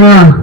எல்லாரும்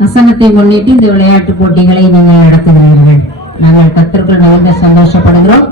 வசனத்தை முன்னிட்டு இந்த விளையாட்டு போட்டிகளை நீங்கள் நடத்துகிறீர்கள். நாங்கள் கத்திற்குள் நிறைய சந்தோஷப்படுகிறோம்.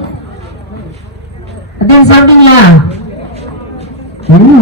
அதான் சாப்பிட்டீங்களா?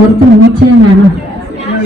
ஒருத்தர் முடிச்சேன் நானும்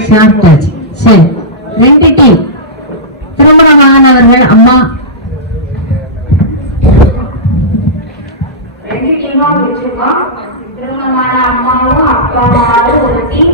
சாப்பிட்டாச்சு. சரி, 2 டீம் திருமணமானவர்கள் அம்மா 2 டீமும் வச்சிருக்கோம். திருமணமான அம்மாவும் அப்பாவும் ஒரு டீம்,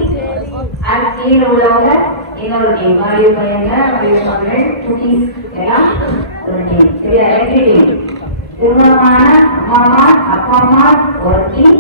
அது கீழே உள்ளவங்க இன்னொரு டீம், மறுபடியும் பையங்க மறுபடியும் குட்டீஸ் எல்லாம் ஒரு டீம். சரியா? 2 டீம். திருமணமான அம்மா அப்பா அம்மா ஒரு டீம்,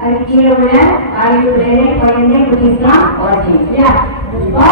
அது கீழே உள்ள மறுபடியும் பையங்க குட்டீஸ்லாம் ஒரு டீம். சரியா? இப்போ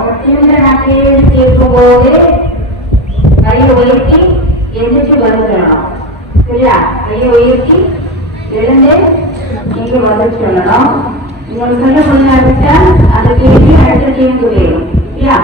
ஒரு டீம்ல நான் கேள்வி கேட்கும் போது கையை உயர்த்தி எந்திரிச்சு பதில் சொல்லணும். சரியா? கையை உயர்த்தி எழுந்து நீங்க பதில் சொல்லணும். உங்களுக்கு சொல்ல சொன்னா அந்த கேள்வி அடுத்த டீமுக்கு வேணும். சரியா?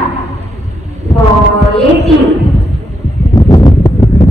இப்போ ஏ டீம்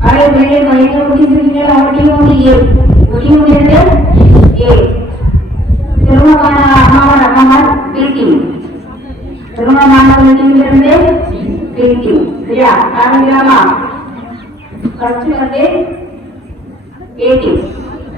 அதே வெளியே எங்க முடிஞ்சிருக்கீங்க, அவங்க டீம் ஏ ஏ திருமணமான அம்மாவான் அம்மாவான் பி டீம், திருமணமான டீம்ல பி டீம். சரியா? ஆரம்பிக்கலாமா? ஃபர்ஸ்ட் வந்து ஏ டீம்.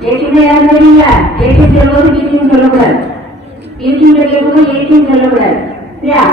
ஏ டீம்ல யாரும் தெரியுங்க? ஏ டீம் சொல்லும்போது பி டீம் சொல்லக்கூடாது, பி டீம்ல கேட்கும்போது ஏ டீம் சொல்லக்கூடாது. சரியா?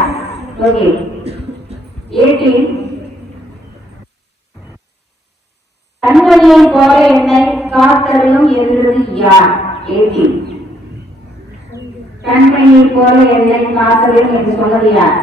ஓகே. ஏ டீம் கண்மணியை போல என்னை காத்தருளும் என்றது யார்? A team. கண்மணியை போல என்னை காத்தருளும் என்று சொன்னது யார்?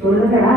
சொல்லுங்களா?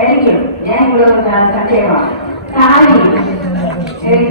ஏன் சந்தேகமா? சாரி. சரி,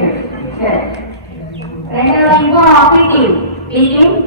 ரெண்டாவது இப்போ பி டீம். பி டீம்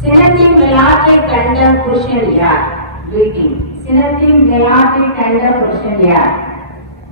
சினத்தின் விளையாட்டை கண்ட புருஷன் யார்? B team. சினத்தின் விளையாட்டை கண்ட புருஷன் யார்?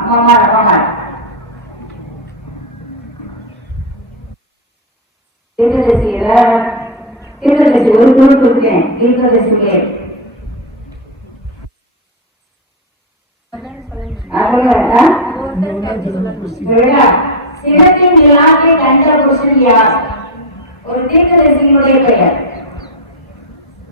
அம்மா அப்பா. தீர்க்கதரிசி ஒரு குழு கொடுத்தேன். தீர்க்கதரிசிக்கு சினத்தின் விளையாட்டை கண்ட புருஷன் யார்? ஒரு தீர்க்கதரிசியினுடைய பெயர்.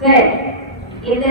சரி, இந்த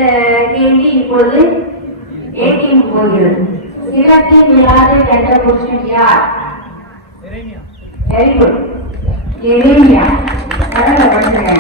கேள்வி இப்பொழுது ஏ டீம் போகிறது. சினத்தின் விளையாட்டை கண்ட புருஷன் யார்? வெரி குட், எரேமியா. நல்லா படிச்சுங்க.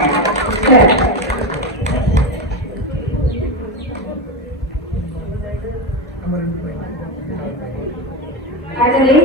சரி, அடுத்தது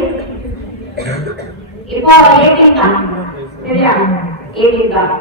இப்போ ஏ டீம் தான். சரியா? ஏ டீம் தான்.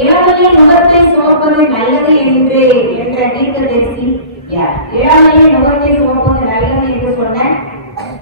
இளமையின் முகத்தை சுமப்பது நல்லது என்ற தீர்க்கதரிசி யார்? இளமையின் முகத்தை சுமப்பது நல்லது என்று சொன்ன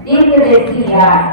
தீர்க்கதரிசி யார்?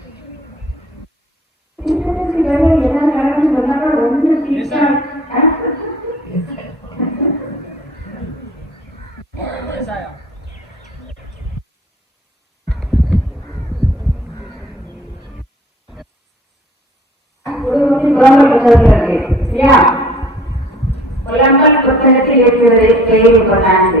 புலம்பல் புத்தகத்தில் இருக்கிறது பெயர் கொண்டாந்து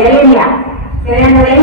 எரேமியா. சிறந்ததை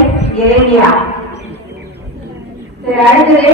எரேமியா. சரி, அடுத்தது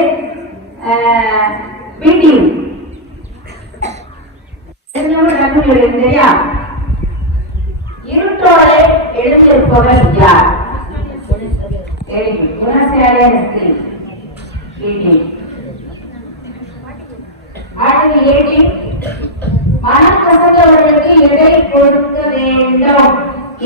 பி டீம். சரியா? இருட்டோட எழுத்திருப்பவர் யார்? சரி, குணசாலியான ஸ்திரீ. B team. அடுத்து ஏ டீம். மனம் கசந்தவர்களுக்கு எடை கொடுக்க வேண்டும்.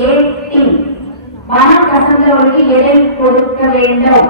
A team. மனம் கசந்தவர்களுக்கு எடை கொடுக்க வேண்டும்.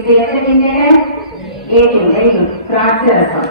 இது எத்தனை 18 வெரி குட் திராட்சை ரசம்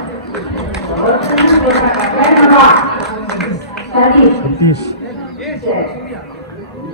சதீஷ்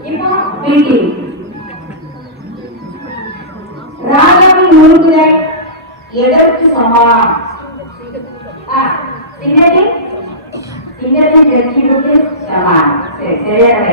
இப்போ பிடி ராகம் நூல்கள் எதற்கு சமம் சின்னதி ஜட்ஜிக்கு சமம் சரி சரியான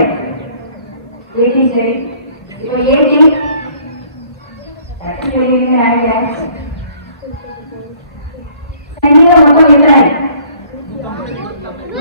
பிடி சரி இப்போ 18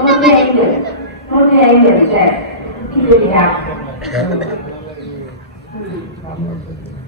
மொத்தம் எத்தனை 105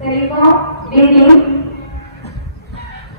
சரி இப்போ மீட்டிங்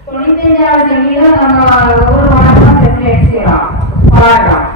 95வது சங்கீதம் நம்ம ஒவ்வொரு வாரமா சென்று எடுக்கிறோம் பாடுறோம்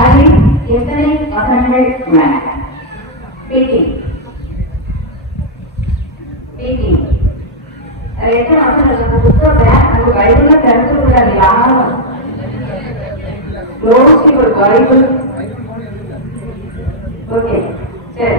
அதில் எத்தனை வசனங்கள் உள்ளன மீட்டிங் மீட்டிங் அது எத்தனை வசனம் புத்தகம் அந்த பைபிள்ல திறந்து கூடாது யாரும் ஒரு பைபிள் ஓகே சரி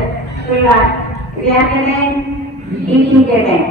கேட்டேன்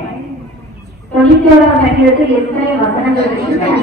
91வது சங்கீதத்தில் எத்தனை வசனங்கள் இருக்கின்றன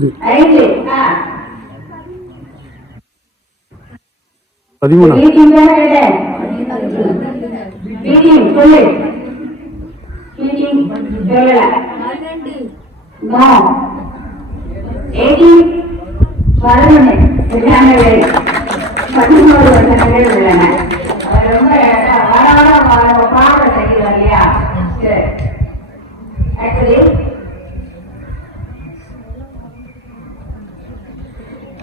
5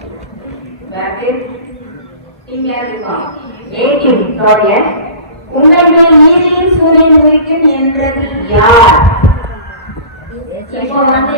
உங்களுடைய நீதியின் சூரியன் உதிக்கும் என்றது யார்? இப்போ வந்து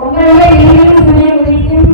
உங்களுடைய நீதியின் சூரியன் உதிக்கும்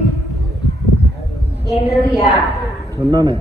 என்றது யார்? சொன்னானே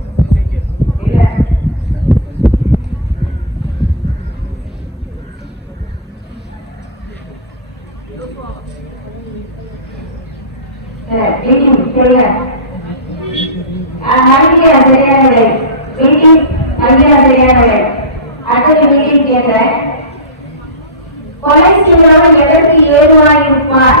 கொலை செய்கிறவன் எதற்கு ஏதுவாயிருப்பார்?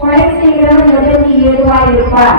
கொலை செய்கிறவன் எதற்கு ஏதுவாயிருப்பார்?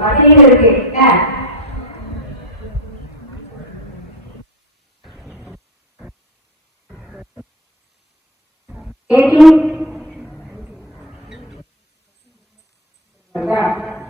பதில் இருக்கு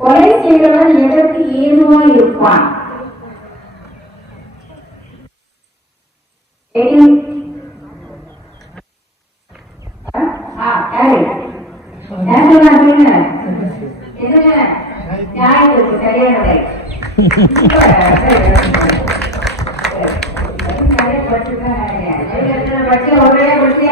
கொலை செய்கிறவன் எதற்கு ஏதுவாய் இருப்பான்?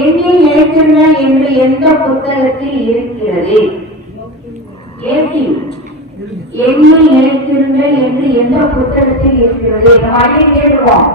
எண்ணில் நிலைத்திருந்தால் என்று எந்த புத்தகத்தில் இருக்கிறது? எண்ணில் நிலைத்திருந்தால் என்று எந்த புத்தகத்தில் இருக்கிறது? நம்ம அடியை கேட்டுருவோம்.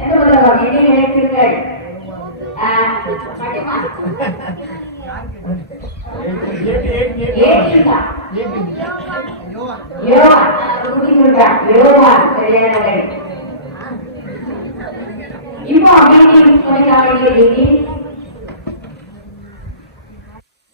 எந்த புத்தகம் எண்ணில் நிலைத்திருங்கள்?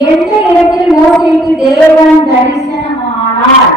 எந்த இடத்தில் மோசேக்கு தேவன் தரிசனமானார்?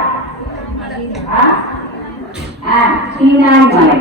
சீனாய் மலை.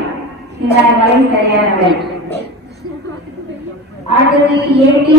சீனாய் மலை சரியானவை. அடுத்தது 18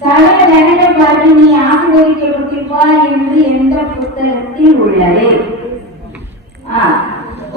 சகல ஜனங்களுக்காக நீ ஆசீர்வதிக்கப்பட்டிருப்பாய் என்று எந்த புத்தகத்தில் உள்ளது?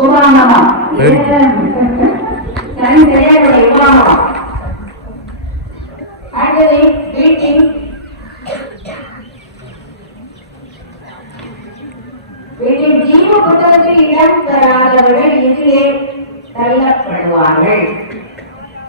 உபாகமம். சரி சரியானவை உபாகமம். அடுத்தது 18 ஜீவ புத்தகத்தில் இடம் பெறாதவர்கள் இதிலே தள்ளப்படுவார்கள்.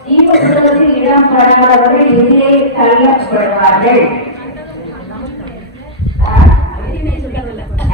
ஜீவ புத்தகத்தில் இடம் பெறாதவர்கள் இதிலே தள்ளப்படுவார்கள்.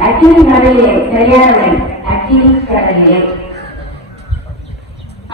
அக்கினி கடலிலே, சரியானவை, அக்கினி கடலிலே.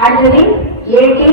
அடுத்தது 18.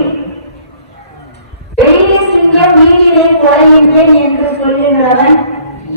வெளியே சிங்கம் வீட்டிலே கொலைகின்றேன் என்று சொல்லுகிறவன்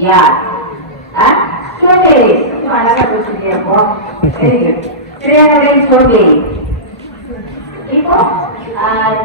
யார்? சோம்பேறி. அழகா பேசிட்டேப்போ. சரியானவை சோம்பேறி. இப்போ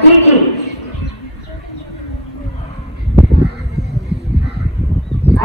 டிடி.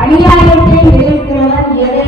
அநியாயத்தை எதிர்க்கிறவன் எதை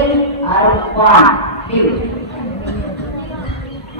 அறுப்பான்?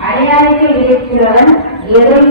அநியாயத்தை எதிர்க்கிறவன் எதை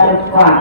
அறுப்பான்?